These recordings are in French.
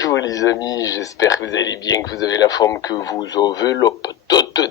Bonjour les amis, j'espère que vous allez bien, que vous avez la forme que vous enveloppe.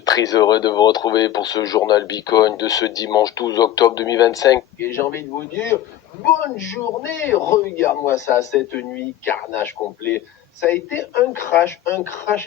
Très heureux de vous retrouver pour ce journal Bitcoin de ce dimanche 12 octobre 2025. Et j'ai envie de vous dire, bonne journée, regarde-moi ça, cette nuit, carnage complet. Ça a été un crash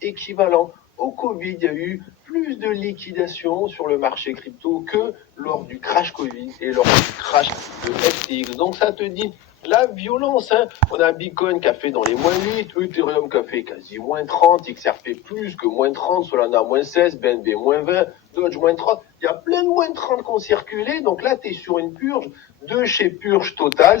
équivalent au Covid. Il y a eu plus de liquidation sur le marché crypto que lors du crash Covid et lors du crash de FTX. Donc ça te dit la violence, hein. On a Bitcoin qui a fait dans les moins 8, Ethereum qui a fait quasi moins 30, XRP plus que moins 30, Solana moins 16, BNB moins 20, Doge moins 30. Il y a plein de moins de 30 qui ont circulé. Donc là, tu es sur une purge de chez purge totale.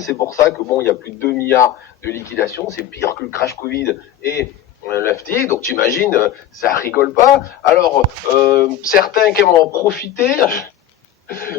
C'est pour ça que bon, il y a plus de 2 milliards de liquidation. C'est pire que le crash Covid et l'FTX. Donc t'imagines, ça rigole pas. Alors, certains qui aiment en profiter...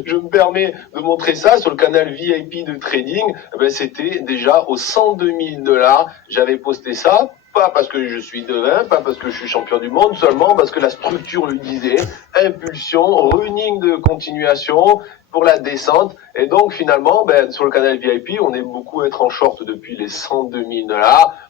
Je me permets de montrer ça sur le canal VIP de trading. C'était déjà aux 102 000 $. J'avais posté ça, pas parce que je suis devin, pas parce que je suis champion du monde, seulement parce que la structure le disait. Impulsion, running de continuation pour la descente. Et donc finalement, sur le canal VIP, on est beaucoup à être en short depuis les 102 000 $.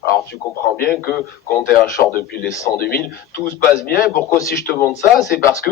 Alors tu comprends bien que quand tu es en short depuis les 102 000, tout se passe bien. Pourquoi si je te montre ça, c'est parce que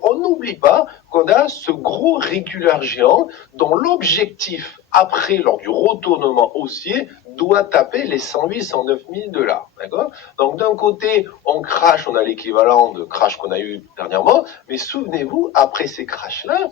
on n'oublie pas qu'on a ce gros régulaire géant dont l'objectif, après, lors du retournement haussier, doit taper les 108 109 000 $. D'accord ? Donc d'un côté, on crash, on a l'équivalent de crash qu'on a eu dernièrement, mais souvenez-vous, après ces crashs-là,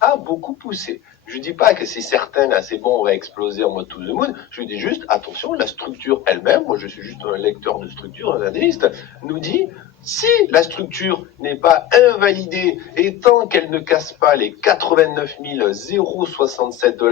a beaucoup poussé. Je dis pas que c'est certain, là, c'est bon, on va exploser en mode to the moon. Je dis juste, attention, la structure elle-même, moi je suis juste un lecteur de structure, un analyste, nous dit, si la structure n'est pas invalidée et tant qu'elle ne casse pas les 89 067 $,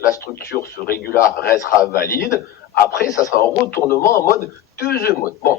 la structure, ce régular, restera valide. Après, ça sera un retournement en mode to the moon. Bon.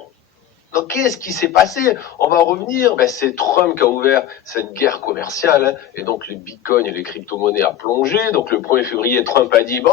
Donc, qu'est-ce qui s'est passé? On va revenir. C'est Trump qui a ouvert cette guerre commerciale, hein, et donc le Bitcoin et les crypto-monnaies a plongé. Donc, le 1er février, Trump a dit, bon,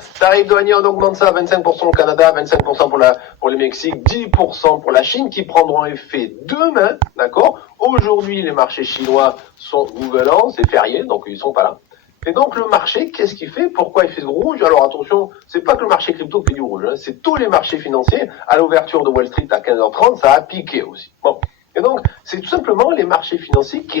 tarif douanier, on augmente ça, 25% au Canada, 25% pour le Mexique, 10% pour la Chine, qui prendront effet demain, d'accord? Aujourd'hui, les marchés chinois sont nouvel an, c'est férié, donc ils sont pas là. Et donc le marché, qu'est-ce qu'il fait? Pourquoi il fait du rouge? Alors attention, c'est pas que le marché crypto fait du rouge, hein, c'est tous les marchés financiers. À l'ouverture de Wall Street à 15h30, ça a piqué aussi. Bon. Et donc, c'est tout simplement les marchés financiers qui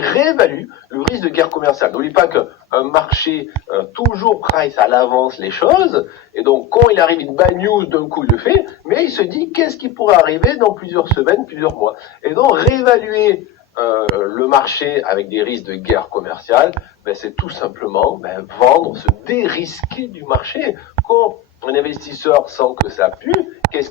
réévaluent le risque de guerre commerciale. N'oublie pas qu'un marché toujours price à l'avance les choses, et donc quand il arrive une bad news, d'un coup il le fait, mais il se dit qu'est-ce qui pourrait arriver dans plusieurs semaines, plusieurs mois. Et donc réévaluer le marché avec des risques de guerre commerciale, c'est tout simplement vendre, se dérisquer du marché. Quand un investisseur sent que ça pue, qu'est-ce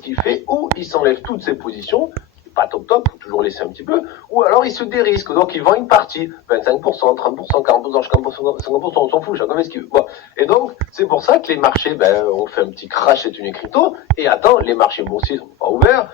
qu'il fait? Ou il s'enlève toutes ses positions, pas top, faut toujours laisser un petit peu, ou alors il se dérisque, donc il vend une partie, 25%, 30%, 40%, 50%, 50%, on s'en fout, chacun fait ce qu'il veut. Bon. Et donc, c'est pour ça que les marchés, on fait un petit crash cette une crypto, et attends, les marchés boursiers sont pas ouverts,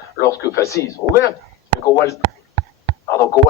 si, ils sont ouverts, quand Wall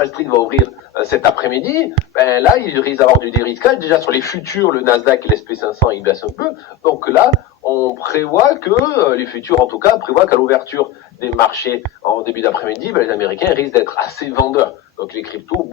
Street va ouvrir cet après-midi, là, il risque d'avoir du dérisquage. Déjà, sur les futurs, le Nasdaq et l'SP500, ils baissent un peu. Donc là, on prévoit que, les futurs en tout cas, prévoient qu'à l'ouverture des marchés en début d'après-midi, les Américains risquent d'être assez vendeurs. Donc les cryptos,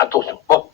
attention. Bon.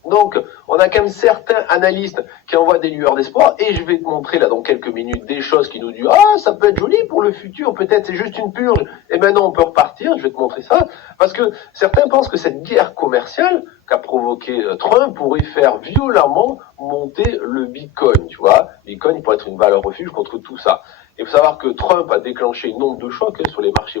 Donc, on a quand même certains analystes qui envoient des lueurs d'espoir, et je vais te montrer là dans quelques minutes des choses qui nous disent « Ah, ça peut être joli pour le futur, peut-être c'est juste une purge, et maintenant on peut repartir », je vais te montrer ça, parce que certains pensent que cette guerre commerciale qu'a provoqué Trump pourrait faire violemment monter le Bitcoin, tu vois. Bitcoin, il pourrait être une valeur refuge contre tout ça. Il faut savoir que Trump a déclenché un nombre de chocs sur les marchés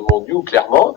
mondiaux, clairement.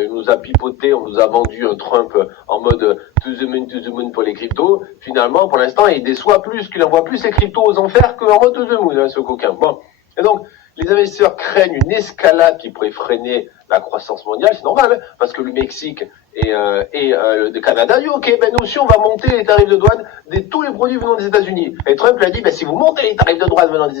Il nous a pipoté, on nous a vendu un Trump en mode to the moon pour les cryptos. Finalement, pour l'instant, il déçoit plus, qu'il envoie plus les cryptos aux enfers qu'en mode to the moon, ce coquin. Bon. Et donc, les investisseurs craignent une escalade qui pourrait freiner la croissance mondiale, c'est normal, hein, parce que le Mexique et le Canada disent ok, nous aussi on va monter les tarifs de douane de tous les produits venant des États-Unis. Et Trump l'a dit, si vous montez les tarifs de douane venant des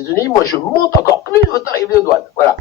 États-Unis, moi je monte encore plus vos tarifs de douane. Voilà.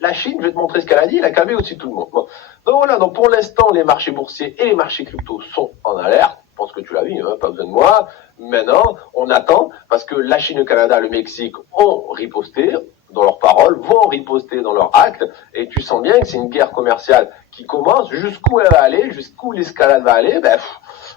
La Chine, je vais te montrer ce qu'elle a dit, elle a calmé aussi tout le monde. Bon. Donc voilà, donc pour l'instant, les marchés boursiers et les marchés crypto sont en alerte. Je pense que tu l'as vu, hein, pas besoin de moi. Maintenant, on attend, parce que la Chine, le Canada, le Mexique ont riposté dans leurs paroles, vont riposter dans leurs actes, et tu sens bien que c'est une guerre commerciale qui commence. Jusqu'où elle va aller, jusqu'où l'escalade va aller,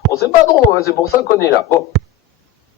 on sait pas trop, hein, c'est pour ça qu'on est là. Bon.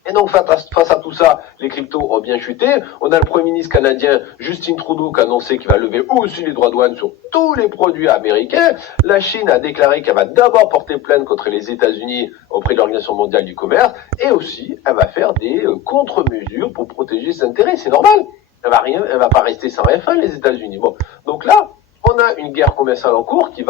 Et donc, face à tout ça, les cryptos ont bien chuté. On a le Premier ministre canadien Justin Trudeau qui a annoncé qu'il va lever aussi les droits de douane sur tous les produits américains. La Chine a déclaré qu'elle va d'abord porter plainte contre les États-Unis auprès de l'Organisation mondiale du commerce. Et aussi, elle va faire des contre-mesures pour protéger ses intérêts. C'est normal. Elle va pas rester sans F1, les États-Unis. Bon. Donc là, on a une guerre commerciale en cours qui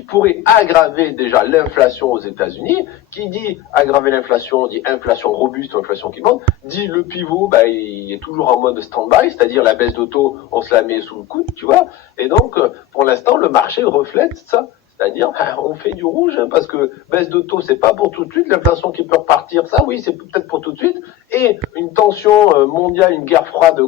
pourrait aggraver déjà l'inflation aux États-Unis. Qui dit aggraver l'inflation, dit inflation robuste, inflation qui monte, dit le pivot, il est toujours en mode stand-by, c'est-à-dire la baisse de taux, on se la met sous le coude, tu vois. Et donc, pour l'instant, le marché reflète ça. C'est-à-dire, on fait du rouge, parce que baisse de taux, c'est pas pour tout de suite, l'inflation qui peut repartir, ça oui, c'est peut-être pour tout de suite, et une tension mondiale, une guerre froide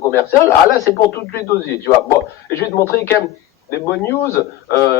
commerciale, là, c'est pour tout de suite aussi, tu vois. Bon, et je vais te montrer quand même des bonnes news,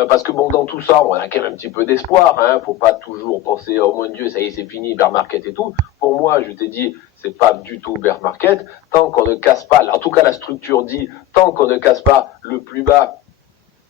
parce que bon, dans tout ça, on a quand même un petit peu d'espoir, faut pas toujours penser, oh mon Dieu, ça y est, c'est fini, bear market et tout. Pour moi, je t'ai dit, c'est pas du tout bear market, tant qu'on ne casse pas, en tout cas la structure dit, tant qu'on ne casse pas le plus bas,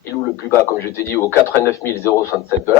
il ou le plus bas, comme je t'ai dit, aux 89 067 $,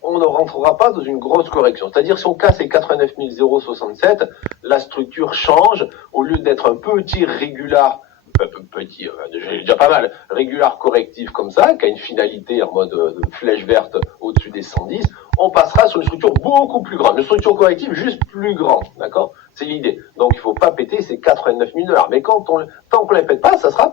on ne rentrera pas dans une grosse correction. C'est-à-dire, si on casse les 89 067, la structure change, au lieu d'être un petit régular, j'ai déjà pas mal, régular correctif comme ça, qui a une finalité en mode de flèche verte au-dessus des 110, on passera sur une structure beaucoup plus grande, une structure corrective juste plus grande, d'accord? C'est l'idée. Donc il faut pas péter ces 89 000 $. Mais tant qu'on les pète pas, ça sera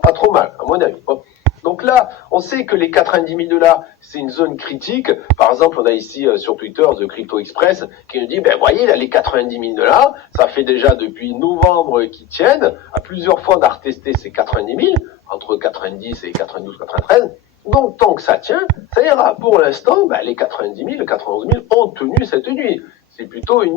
pas trop mal, à mon avis. Bon. Donc là, on sait que les 90 000 $, c'est une zone critique. Par exemple, on a ici sur Twitter The Crypto Express qui nous dit, voyez, là, les 90 000 $, ça fait déjà depuis novembre qu'ils tiennent. À plusieurs fois, on a retesté ces 90 000, entre 90 et 92, 93. Donc, tant que ça tient, ça ira. Pour l'instant, les 90 000, les 91 000 ont tenu cette nuit. C'est plutôt une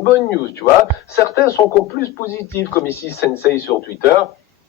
bonne news, tu vois. Certains sont encore plus positifs, comme ici Sensei sur Twitter.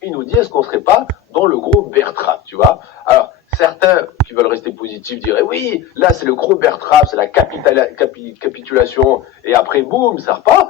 Il nous dit, est-ce qu'on serait pas dans le gros bear trap, tu vois? Alors, certains qui veulent rester positifs diraient, oui, là, c'est le gros bear trap, c'est la capitulation, et après, boum, ça repart.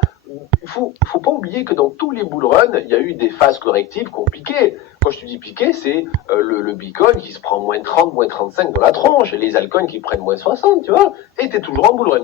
Il faut pas oublier que dans tous les bull runs, il y a eu des phases correctives qui ont piqué. Quand je te dis piqué, c'est le Bitcoin qui se prend moins 30, moins 35 dans la tronche, et les altcoins qui prennent moins 60, tu vois, et t'es toujours en bull run.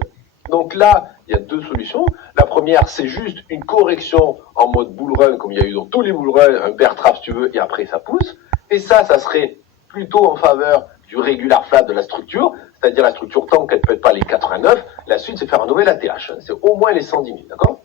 Donc là, il y a deux solutions. La première, c'est juste une correction en mode bull run, comme il y a eu dans tous les bull runs, un bear trap si tu veux, et après ça pousse. Et ça serait plutôt en faveur du regular flat de la structure, c'est-à-dire la structure tant qu'elle ne pète pas les 89, la suite c'est faire un nouvel ATH, c'est au moins les 110 000, d'accord?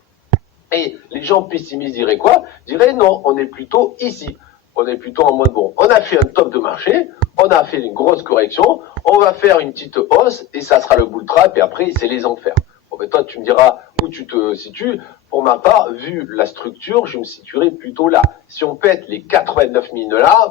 Et les gens pessimistes diraient quoi? Diraient non, on est plutôt ici. On est plutôt en mode, bon, on a fait un top de marché, on a fait une grosse correction, on va faire une petite hausse, et ça sera le bull trap, et après, c'est les enfers. Bon, toi, tu me diras où tu te situes. Pour ma part, vu la structure, je me situerai plutôt là. Si on pète les 89 000 $, là,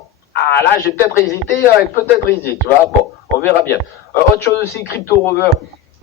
j'ai peut-être hésité, tu vois. Bon, on verra bien. Autre chose aussi, Crypto Rover,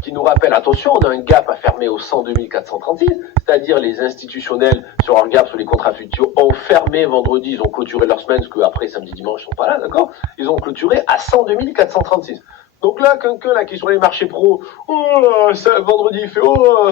qui nous rappelle, attention, on a un gap à fermer au 102 436, c'est-à-dire les institutionnels sur un gap sur les contrats futurs ont fermé vendredi, ils ont clôturé leur semaine, parce qu'après samedi, dimanche, ils sont pas là, d'accord? Ils ont clôturé à 102 436. Donc là, quelqu'un là qui est sur les marchés pro, vendredi il fait,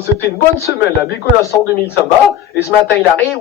c'était une bonne semaine, là, Bitcoin à 102 000 ça me va, et ce matin il arrive,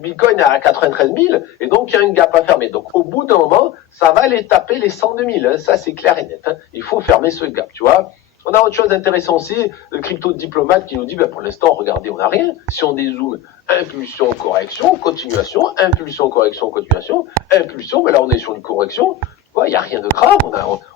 Bitcoin à 93 000, et donc il y a un gap à fermer. Donc au bout d'un moment, ça va aller taper les 102 000, ça c'est clair et net, il faut fermer ce gap, tu vois. On a autre chose d'intéressant aussi, le crypto diplomate qui nous dit, pour l'instant, regardez, on n'a rien. Si on dézoome, impulsion, correction, continuation, impulsion, correction, continuation, impulsion, là on est sur une correction. Il n'y a rien de grave,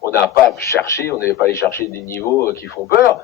on n'a pas cherché, on n'avait pas allé chercher des niveaux qui font peur.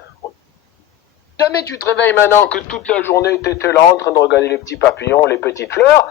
Jamais tu te réveilles maintenant que toute la journée tu étais là en train de regarder les petits papillons, les petites fleurs,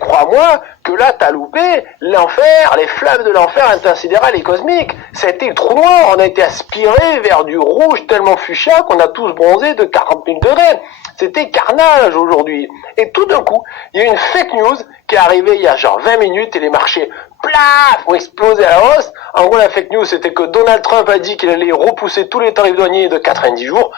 crois-moi que là t'as loupé l'enfer, les flammes de l'enfer intersidéral et cosmique. C'était le trou noir, on a été aspiré vers du rouge tellement fuchsia qu'on a tous bronzé de 40 000 degrés. C'était carnage aujourd'hui. Et tout d'un coup, il y a une fake news qui est arrivée il y a genre 20 minutes et les marchés, plaf, ont explosé à la hausse. En gros, la fake news, c'était que Donald Trump a dit qu'il allait repousser tous les tarifs douaniers de 90 jours.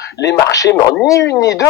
Les marchés, mais en ni une ni deux,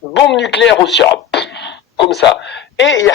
bombe nucléaire au sirop. Comme ça. Et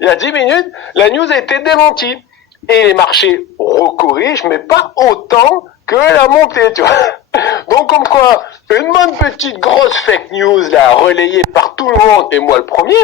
il y a 10 minutes, la news a été démentie. Et les marchés recorrigent, mais pas autant que la montée, tu vois. Donc, comme quoi, une bonne petite grosse fake news, là, relayée par tout le monde, et moi le premier,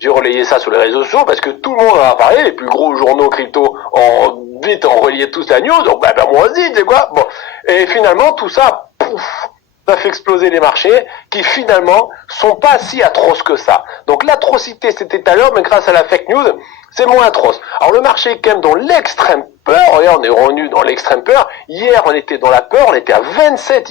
j'ai relayé ça sur les réseaux sociaux parce que tout le monde en a parlé, les plus gros journaux crypto ont relayé tous la news, donc moi aussi, tu sais quoi. Bon. Et finalement, tout ça, pouf, ça fait exploser les marchés qui finalement sont pas si atroces que ça. Donc l'atrocité c'était tout à l'heure, mais grâce à la fake news, c'est moins atroce. Alors le marché est quand même dans l'extrême peur. Regarde, on est revenu dans l'extrême peur. Hier, on était dans la peur, on était à 27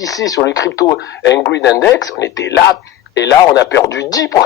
ici sur le Crypto and Greed Index, on était là, et là on a perdu 10 points.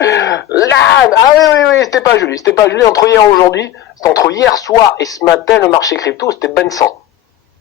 Là, ah oui, c'était pas joli, entre hier et aujourd'hui, entre hier soir et ce matin, le marché crypto, c'était ben 100.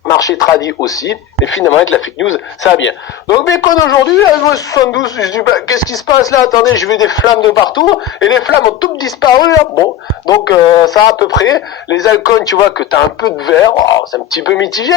Marché tradit aussi, et finalement avec la fake news, ça va bien. Donc Bitcoin aujourd'hui, à 72, je dis, qu'est-ce qui se passe là? Attendez, je vais des flammes de partout, et les flammes ont toutes disparu là. Bon, donc ça à peu près. Les altcoins, tu vois que t'as un peu de vert, oh, c'est un petit peu mitigé,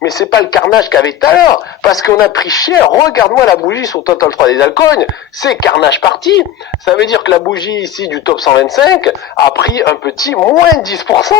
mais c'est pas le carnage qu'il y avait tout à l'heure, parce qu'on a pris cher. Regarde-moi la bougie sur Total 3 des altcoins, c'est carnage parti. Ça veut dire que la bougie ici du top 125 a pris un petit moins de 10%.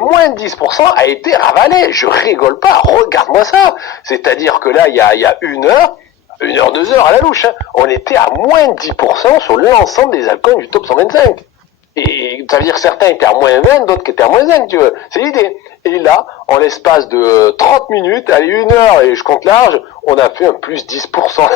Moins de 10% a été ravalé. Je rigole pas, regarde-moi ça. C'est-à-dire que là, il y a une heure, 2 heures à la louche, hein, on était à moins de 10% sur l'ensemble des altcoins du top 125. Et ça veut dire que certains étaient à moins 20, d'autres qui étaient à moins 5, tu vois. C'est l'idée. Et là, en l'espace de 30 minutes, allez, 1 heure, et je compte large, on a fait un plus 10%.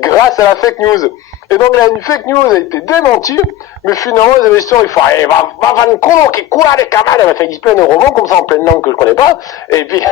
Grâce à la fake news. Et donc là, une fake news a été démentie, mais finalement, les investisseurs, ils font, va vendre quoi, les camarades, elle m'a fait plein de revends comme ça en pleine langue que je connais pas, et puis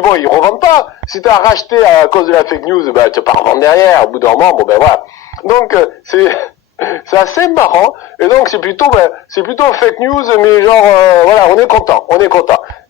bon, ils revendent pas. Si t'as racheté à cause de la fake news, tu vas pas revendre derrière, au bout d'un moment, bon ben voilà. Donc, c'est assez marrant, et donc c'est plutôt fake news, mais genre voilà, on est content.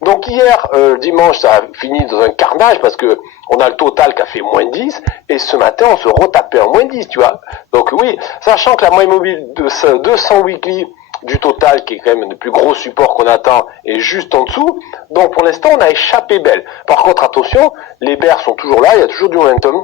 Donc hier dimanche, ça a fini dans un carnage parce que on a le total qui a fait moins 10, et ce matin on se retapait en moins 10, tu vois. Donc oui, sachant que la moyenne mobile de 200 weekly du total, qui est quand même le plus gros support qu'on attend, est juste en dessous. Donc pour l'instant on a échappé belle. Par contre attention, les bears sont toujours là, il y a toujours du momentum.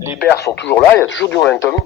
Les bears sont toujours là, il y a toujours du momentum.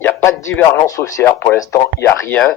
Il n'y a pas de divergence haussière pour l'instant, il n'y a rien.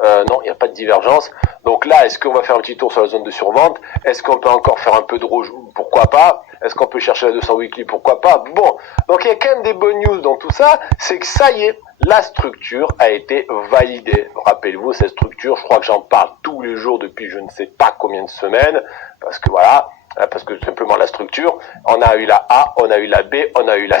Non, il n'y a pas de divergence. Donc là, est-ce qu'on va faire un petit tour sur la zone de survente? Est-ce qu'on peut encore faire un peu de rouge? Pourquoi pas? Est-ce qu'on peut chercher la 200 weekly? Pourquoi pas? Bon, donc il y a quand même des bonnes news dans tout ça, c'est que ça y est, la structure a été validée. Rappelez-vous, cette structure, je crois que j'en parle tous les jours depuis je ne sais pas combien de semaines, parce que voilà, parce que simplement la structure, on a eu la A, on a eu la B, on a eu la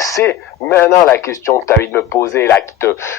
C. Maintenant, la question que tu as envie de me poser, là,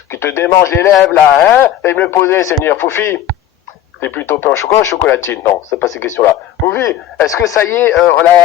qui te démange les lèvres, là, hein, et de me poser, c'est de dire, Foufi, t'es plutôt pain au chocolat ou chocolatine? Non, c'est pas ces questions-là. Foufi, est-ce que ça y est,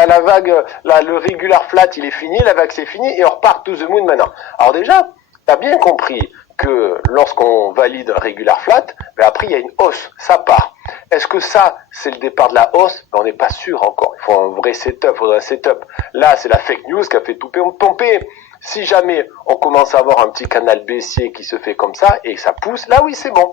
la vague, le regular flat, il est fini, la vague c'est fini, et on repart to the moon maintenant? Alors déjà, t'as bien compris que lorsqu'on valide un regular flat, ben après il y a une hausse, ça part. Est-ce que ça, c'est le départ de la hausse? Ben on n'est pas sûr encore. Il faut un vrai setup, il faudrait un setup. Là, c'est la fake news qui a fait tout pomper. Si jamais on commence à avoir un petit canal baissier qui se fait comme ça et que ça pousse, là oui c'est bon.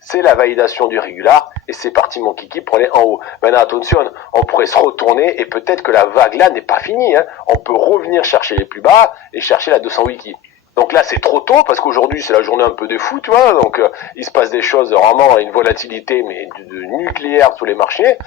C'est la validation du régular et c'est parti mon kiki pour aller en haut. Maintenant attention, on pourrait se retourner et peut-être que la vague là n'est pas finie. Hein. On peut revenir chercher les plus bas et chercher la 200 wiki. Donc là c'est trop tôt parce qu'aujourd'hui c'est la journée un peu de fou, tu vois. Donc il se passe des choses vraiment, une volatilité mais de nucléaire sur les marchés.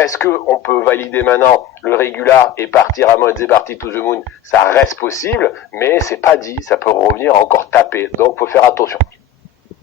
Est-ce que on peut valider maintenant le régular et partir à mode c'est parti to the moon? Ça reste possible, mais c'est pas dit, ça peut revenir encore taper. Donc faut faire attention.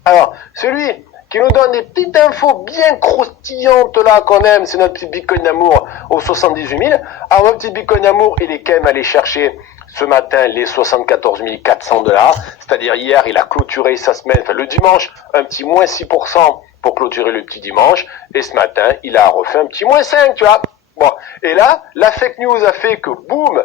Alors, celui qui nous donne des petites infos bien croustillantes là qu'on aime, c'est notre petit Bitcoin d'amour au 78 000. Alors notre petit Bitcoin d'amour, il est quand même allé chercher ce matin les 74 400 $. C'est-à-dire hier, il a clôturé sa semaine, enfin le dimanche, un petit moins 6% pour clôturer le petit dimanche. Et ce matin, il a refait un petit moins 5, tu vois. Bon. Et là, la fake news a fait que, boum,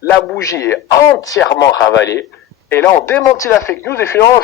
la bougie est entièrement ravalée. Et là, on démentit la fake news et finalement,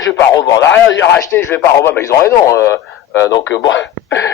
je vais pas revendre. Ah, j'ai racheté, je vais pas revendre. Ils ont raison. Donc, bon.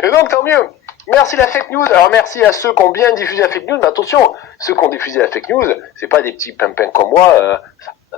Et donc, tant mieux. Merci la fake news. Alors, merci à ceux qui ont bien diffusé la fake news. Mais attention, ceux qui ont diffusé la fake news, c'est pas des petits pimpins comme moi.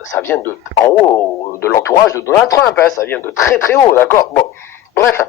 Ça vient de en haut de l'entourage de Donald Trump. Hein, ça vient de très très haut, d'accord. Bon. Bref.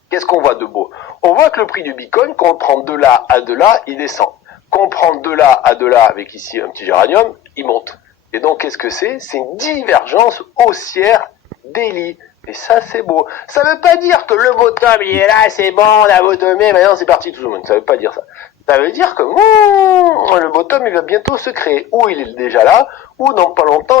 Qu'est-ce qu'on voit de beau? On voit que le prix du Bitcoin, quand on prend de là à de là, il descend. Quand on prend de là à de là, avec ici un petit géranium, il monte. Et donc, qu'est-ce que c'est? C'est une divergence haussière daily. Et ça, c'est beau. Ça veut pas dire que le bottom, il est là, c'est bon, on a bottomé, maintenant c'est parti tout le monde. Ça veut pas dire ça. Ça veut dire que le bottom, il va bientôt se créer. Ou il est déjà là, ou dans pas longtemps,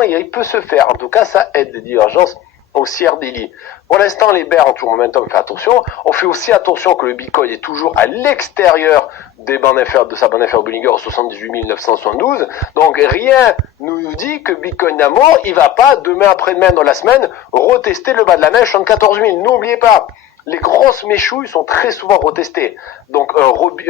il peut se faire. En tout cas, ça aide des divergences haussière daily. Pour l'instant, les bears ont toujours momentum, fait attention. On fait aussi attention que le Bitcoin est toujours à l'extérieur des bandes inférieures, de sa bande inférieure Bollinger au 78 972. Donc rien nous dit que Bitcoin d'amour, il va pas demain après-demain dans la semaine retester le bas de la neige 74 000. N'oubliez pas, les grosses méchouilles sont très souvent retestées. Donc un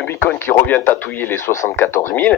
Bitcoin qui revient tatouiller les 74 000,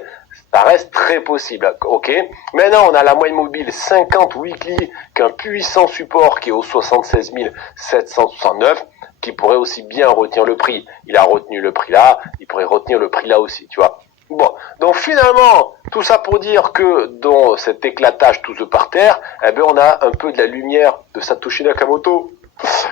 ça reste très possible. Ok. Maintenant, on a la moyenne mobile 50 weekly, qu'un puissant support qui est au 76 769, qui pourrait aussi bien retenir le prix. Il a retenu le prix là, il pourrait retenir le prix là aussi, tu vois. Bon, donc finalement, tout ça pour dire que dans cet éclatage tout ce par terre, eh ben on a un peu de la lumière de Satoshi Nakamoto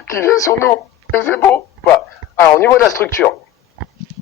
qui vient sur nous. Et c'est beau. Voilà. Alors, au niveau de la structure,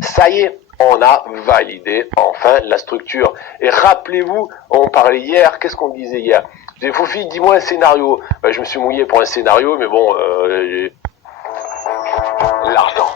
ça y est, on a validé enfin la structure. Et rappelez-vous, on parlait hier, qu'est-ce qu'on disait hier? Je disais, Fofi, dis-moi un scénario. Ben, je me suis mouillé pour un scénario, mais bon, l'argent.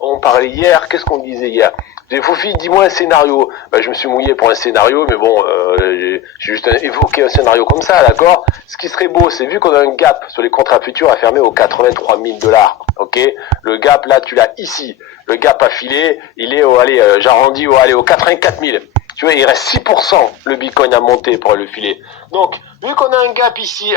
On parlait hier, qu'est-ce qu'on disait hier? J'ai Fofi, dis-moi un scénario. Ben, je me suis mouillé pour un scénario, mais bon, j'ai juste évoqué un scénario comme ça, d'accord? Ce qui serait beau, c'est vu qu'on a un gap sur les contrats futurs à fermer aux 83 000 $, ok? Le gap, là, tu l'as ici. Le gap à filer, il est au, allez, j'arrondis aux 84 000. Tu vois, il reste 6%, le Bitcoin à monter pour le filer. Donc, vu qu'on a un gap ici,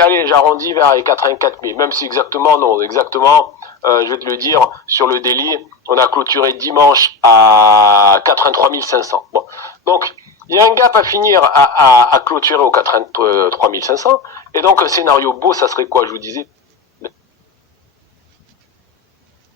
allez, j'arrondis vers les 84 000, même si exactement, non, exactement, je vais te le dire, sur le daily, on a clôturé dimanche à 83 500. Bon. Donc, il y a un gap à finir à clôturer au 83 500. Et donc, un scénario beau, ça serait quoi, je vous disais?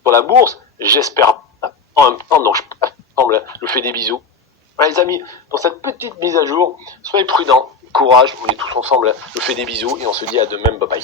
Pour la bourse, j'espère en même temps, donc je vous fais des bisous. Voilà, les amis, dans cette petite mise à jour, soyez prudents, courage, on est tous ensemble, je vous fais des bisous et on se dit à demain, bye bye.